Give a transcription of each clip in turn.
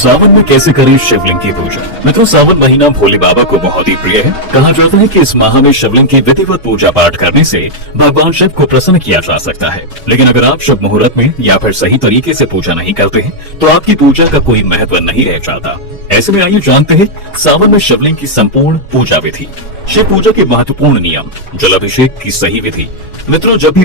सावन में कैसे करें शिवलिंग की पूजा। मित्रों, सावन महीना भोले बाबा को बहुत ही प्रिय है। कहा जाता है कि इस माह में शिवलिंग की विधिवत पूजा पाठ करने से भगवान शिव को प्रसन्न किया जा सकता है। लेकिन अगर आप शुभ मुहूर्त में या फिर सही तरीके से पूजा नहीं करते हैं तो आपकी पूजा का कोई महत्व नहीं रह जाता। ऐसे में आइए जानते हैं सावन में शिवलिंग की संपूर्ण पूजा विधि, शिव पूजा के महत्वपूर्ण नियम, जलाभिषेक की सही विधि। मित्रों, जब भी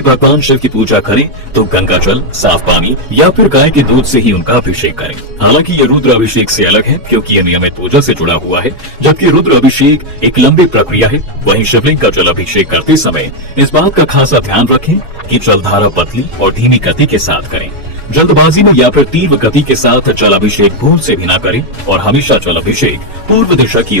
भगवान शिव की पूजा करें तो गंगा जल, साफ पानी या फिर गाय के दूध से ही उनका अभिषेक करें। हालांकि ये रुद्र अभिषेक से अलग है क्योंकि ये नियमित पूजा से जुड़ा हुआ है, जबकि रुद्र अभिषेक एक लंबी प्रक्रिया है। वहीं शिवलिंग का जल अभिषेक करते समय इस बात का खासा ध्यान रखें कि जलधारा पतली और धीमी गति के साथ करें। जल्दबाजी में या फिर तीव्र गति के साथ जल अभिषेक भूल से भी न करें और हमेशा जल अभिषेक पूर्व दिशा की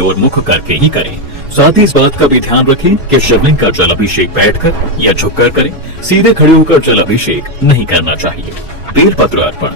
ओर मुख करके ही करें। साथ ही इस बात का भी ध्यान रखें कि शिवलिंग का जल अभिषेक बैठकर या झुककर करें, सीधे खड़े होकर जल अभिषेक नहीं करना चाहिए। बेलपत्र अर्पण।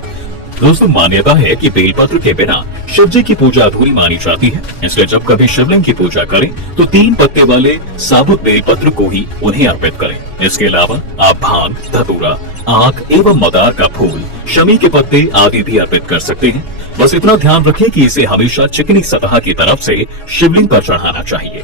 दोस्तों, मान्यता है कि बेलपत्र के बिना शिव जी की पूजा अधूरी मानी जाती है, इसलिए जब कभी शिवलिंग की पूजा करें तो 3 पत्ते वाले साबुत बेलपत्र को ही उन्हें अर्पित करें। इसके अलावा आप भांग, धतूरा, आक एवं मदार का फूल, शमी के पत्ते आदि भी अर्पित कर सकते हैं। बस इतना ध्यान रखें कि इसे हमेशा चिकनी सतह की तरफ से शिवलिंग पर चढ़ाना चाहिए।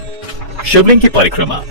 शिवलिंग की परिक्रमा।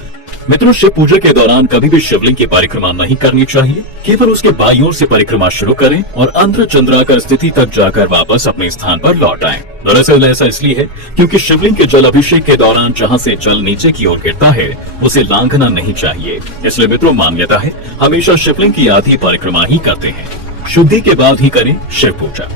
मित्रों, शिव पूजा के दौरान कभी भी शिवलिंग की परिक्रमा नहीं करनी चाहिए। केवल उसके बाईं ओर से परिक्रमा शुरू करें और अंतर चंद्राकर स्थिति तक जाकर वापस अपने स्थान पर लौट आएं। दरअसल ऐसा इसलिए है क्योंकि शिवलिंग के जल अभिषेक के दौरान जहां से जल नीचे की ओर गिरता है उसे लांघना नहीं चाहिए। इसलिए मित्रों, मान्यता है हमेशा शिवलिंग की आधी परिक्रमा ही करते हैं। शुद्धि के बाद ही करें शिव पूजा।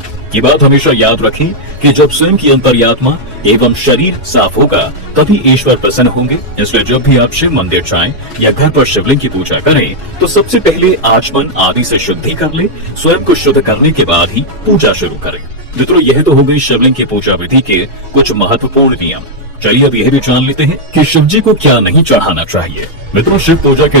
ये बात हमेशा याद रखें कि जब स्वयं की अंतर्यात्मा एवं शरीर साफ होगा तभी ईश्वर प्रसन्न होंगे। इसलिए जब भी आप शिव मंदिर जाएं या घर पर शिवलिंग की पूजा करें तो सबसे पहले आचमन आदि से शुद्धि कर ले। स्वयं को शुद्ध करने के बाद ही पूजा शुरू करें। मित्रों, यह तो हो गई शिवलिंग की पूजा विधि के कुछ महत्वपूर्ण नियम। चलिए अब यह भी जान लेते हैं कि शिव जी को क्या नहीं चढ़ाना चाहिए। मित्रों, शिव पूजा के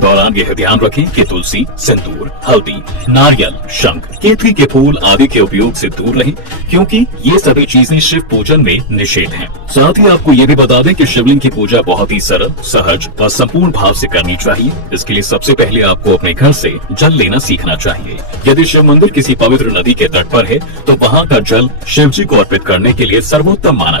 दौरान यह ध्यान रखें कि तुलसी, सिंदूर, हल्दी, नारियल, शंख, केतकी के फूल आदि के उपयोग से दूर रहें, क्योंकि ये सभी चीजें शिव पूजन में निषेध हैं। साथ ही आपको ये भी बता दें कि शिवलिंग की पूजा बहुत ही सरल, सहज और संपूर्ण भाव से करनी चाहिए। इसके लिए सबसे पहले आपको अपने घर से जल लेना सीखना चाहिए। यदि शिव मंदिर किसी पवित्र नदी के तट पर है तो वहाँ का जल शिव जी को अर्पित करने के लिए सर्वोत्तम माना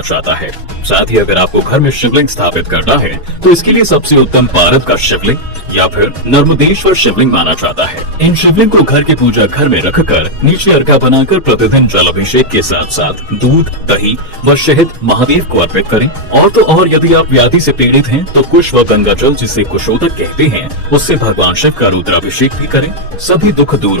जाता है। साथ ही अगर आपको घर में शिवलिंग स्थापित करना है तो इसके लिए सबसे उत्तम भारत का शिवलिंग या फिर नर्मदेश्वर शिवलिंग माना जाता है। इन शिवलिंग को घर के पूजा घर में रखकर नीचे अर्घा बनाकर प्रतिदिन जल अभिषेक के साथ साथ दूध, दही व शहद महादेव को अर्पित करें। और तो और यदि आप व्याधि से पीड़ित हैं तो कुश व गंगा जल, जिसे कुशोदक कहते हैं, उससे भगवान शिव का रुद्राभिषेक भी करें। सभी दुख दूर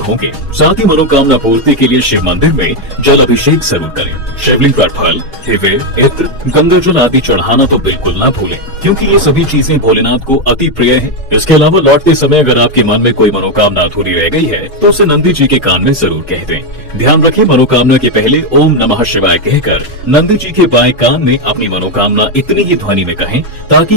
होंगे। साथ ही मनोकामना पूर्ति के लिए शिव मंदिर में जल अभिषेक जरूर करें। शिवलिंग पर फल, दिव्य, इत्र, गंगा जल आदि चढ़ाना तो बिल्कुल न भूलें, क्योंकि ये सभी चीजें भोलेनाथ को अति प्रिय है। इसके अलावा लौटते समय अगर आपके मन में कोई मनोकामना अधूरी रह गई है तो उसे नंदी जी के कान में जरूर कह दें। ध्यान रखें, मनोकामना के पहले ओम नमः शिवाय कहकर नंदी जी के बाएं कान में अपनी मनोकामना इतनी ही ध्वनि में कहें ताकि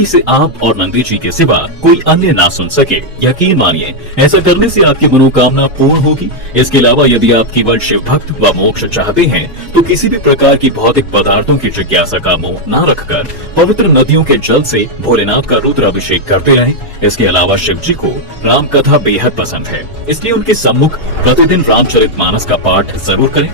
इसे आप और नंदी जी के सिवा कोई अन्य ना सुन सके। यकीन मानिए, ऐसा करने से आपकी मनोकामना पूर्ण होगी। इसके अलावा यदि आप केवल शिव भक्त व मोक्ष चाहते हैं तो किसी भी प्रकार की भौतिक पदार्थों की जिज्ञासा का मोह न रखकर पवित्र नदियों के जल से भोलेनाथ का रुद्र अभिषेक करते रहें। इसके अलावा शिव जी को राम कथा बेहद पसंद है, इसलिए उनके सम्मुख प्रतिदिन रामचरितमानस का पाठ जरूर करें।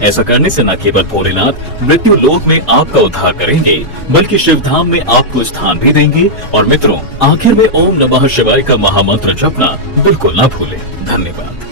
ऐसा करने से न केवल भोलेनाथ मृत्यु लोक में आपका उद्धार करेंगे बल्कि शिवधाम में आपको स्थान भी देंगे। और मित्रों, आखिर में ओम नमः शिवाय का महामंत्र जपना बिल्कुल न भूलें। धन्यवाद।